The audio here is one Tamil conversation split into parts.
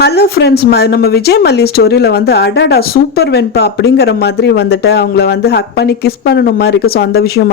ஹலோ ஃப்ரெண்ட்ஸ், நம்ம விஜய் மல்லி ஸ்டோரியில் வந்து அடடா சூப்பர் வெண்பா அப்படிங்கிற மாதிரி வந்துட்டு அவங்கள வந்து ஹக் பண்ணி கிஸ் பண்ணணும் மாதிரி இருக்குது. ஸோ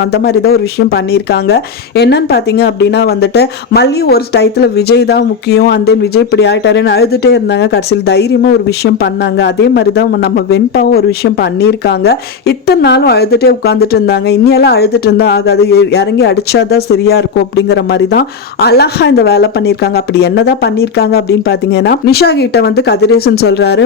அந்த மாதிரி தான் ஒரு விஷயம் பண்ணியிருக்காங்க. என்னன்னு பார்த்தீங்க அப்படின்னா வந்துட்டு மல்லி ஒரு டயத்தில் விஜய் தான் முக்கியம், அந்த விஜய் இப்படி ஆகிட்டாருன்னு அழுதுகிட்டே இருந்தாங்க. கடைசியில் தைரியமாக ஒரு விஷயம் பண்ணாங்க. அதே மாதிரி தான் நம்ம வெண்பாவும் ஒரு விஷயம் பண்ணியிருக்காங்க. இத்தனை நாளும் அழுதுகிட்டே உட்காந்துட்டு இருந்தாங்க. இன்னியெல்லாம் அழுதுட்டு இருந்தால் ஆகாது, இறங்கி அடித்தாதான் சரியாக இருக்கும் அப்படிங்கிற மாதிரி தான் அழகாக இந்த வேலை பண்ணியிருக்காங்க. அப்படி என்னதான் பண்ணியிருக்காங்க அப்படின்னு பார்த்தீங்கன்னா, நிஷா கிட்ட வந்து கதிரேசன் சொல்றாரு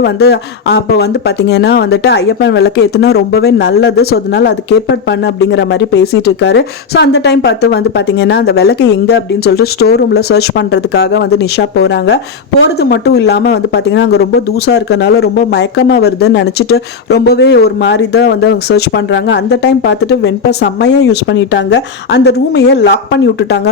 வந்து அப்போ வந்து பாத்தீங்கன்னா வந்துட்டு ஐயப்பன் விளக்கு ஏத்துனா ரொம்பவே நல்லது, ஸோ அதனால அதுக்கு ஏற்பாடு பண்ணு அப்படிங்கிற மாதிரி பேசிட்டு இருக்காரு. ஸோ அந்த டைம் பார்த்து வந்து பாத்தீங்கன்னா அந்த விளக்கு எங்க அப்படின்னு சொல்லிட்டு ஸ்டோர் ரூம்ல சர்ச் பண்றதுக்காக வந்து நிஷா போறாங்க. போறது மட்டும் இல்லாம வந்து பாத்தீங்கன்னா அங்க ரொம்ப தூசா இருக்கனால ரொம்ப மயக்கமா வருதுன்னு நினைச்சிட்டு ரொம்பவே ஒரு மாதிரி தான் வந்து அவங்க சர்ச் பண்றாங்க. அந்த டைம் பார்த்துட்டு வெண்பா செம்மையா யூஸ் பண்ணிட்டாங்க. அந்த ரூமையே லாக் பண்ணி விட்டுட்டாங்க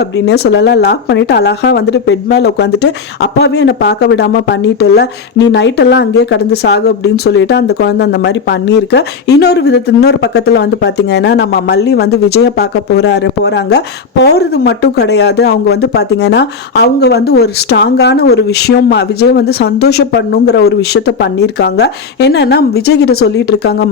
அப்படின்னே சொல்லலாம். லாக் பண்ணிட்டு அழகா வந்துட்டு பெட் மேல உட்காந்துட்டு அப்பாவே என்னை பார்க்க விடாம பண்ணிட்டு இல்ல நீ நைட்டெல்லாம் அங்கேயே கடந்து சாகு அப்படின்னு சொல்லிட்டு அந்த குழந்தை அந்த மாதிரி பண்ணியிருக்க. இன்னொரு பக்கத்தில் வந்து பார்த்தீங்கன்னா நம்ம மல்லி வந்து விஜயை பார்க்க போறாங்க. போகிறது மட்டும் கிடையாது, அவங்க வந்து பார்த்தீங்கன்னா அவங்க வந்து ஒரு ஸ்ட்ராங்கான ஒரு விஷயம் விஜய் வந்து சந்தோஷப்படணுங்கிற ஒரு விஷயத்த பண்ணியிருக்காங்க. என்னன்னா விஜய் கிட்ட சொல்லிட்டு இருக்காங்க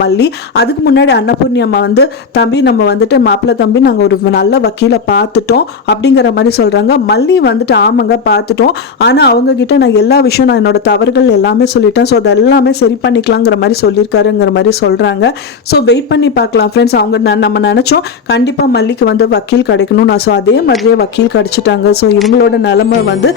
மல்லி. அதுக்கு முன்னாடி அன்னபூர்ணி அம்மா வந்து தம்பி நம்ம வந்துட்டு மாப்பிள்ளை தம்பி நாங்கள் ஒரு நல்ல வக்கீலை பார்த்துட்டோம் அப்படிங்கிற மாதிரி சொல்றாங்க. மல்லி வந்துட்டு ஆமாங்க பார்த்துட்டோம், ஆனால் அவங்க கிட்ட நான் எல்லா விஷயம் நான் என்னோட தவறுகள் எல்லாமே சொல்லிட்டேன், ஸோ அது எல்லாமே சரி பண்ணிக்கலாங்கிற மாதிரி சொல்லியிருக்காருங்கிற மாதிரி சொல்கிறாங்க. ஸோ வெயிட் பண்ணி பார்க்கலாம் ஃப்ரெண்ட்ஸ். அவங்க நம்ம நினச்சோம் கண்டிப்பாக மல்லிக்கு வந்து வக்கீல் கிடைக்கணும், ஸோ அதே மாதிரியே வக்கீல் கிடைச்சிட்டாங்க. ஸோ இவங்களோட நிலைமை வந்து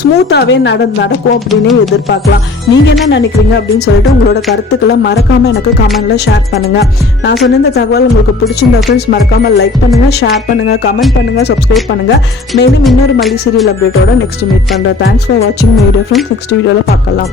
ஸ்மூத்தாகவே நடக்கும் அப்படின்னு எதிர்பார்க்கலாம். நீங்கள் என்ன நினைக்கிறீங்க அப்படின்னு சொல்லிட்டு உங்களோட கருத்துக்களை மறக்காமல் எனக்கு கமெண்ட்ல ஷேர் பண்ணுங்கள். நான் சொன்ன இந்த தகவல் உங்களுக்கு பிடிச்சிருந்தா ஃப்ரெண்ட்ஸ் மறக்காமல் லைக் பண்ணுங்கள், ஷேர் பண்ணுங்கள், கமெண்ட் பண்ணுங்கள், சப்ஸ்கிரைப் பண்ணுங்கள். மேலும் இன்னொரு மல்லி சீரியல் அப்டேட்டோட நெக்ஸ்ட் மீட் பண்ணுறேன். தேங்க்ஸ் ஃபார் வாட்சிங் மை வீடியோ ஃப்ரெண்ட்ஸ். நெக்ஸ்ட் வீடியோவில் பார்க்கலாம்.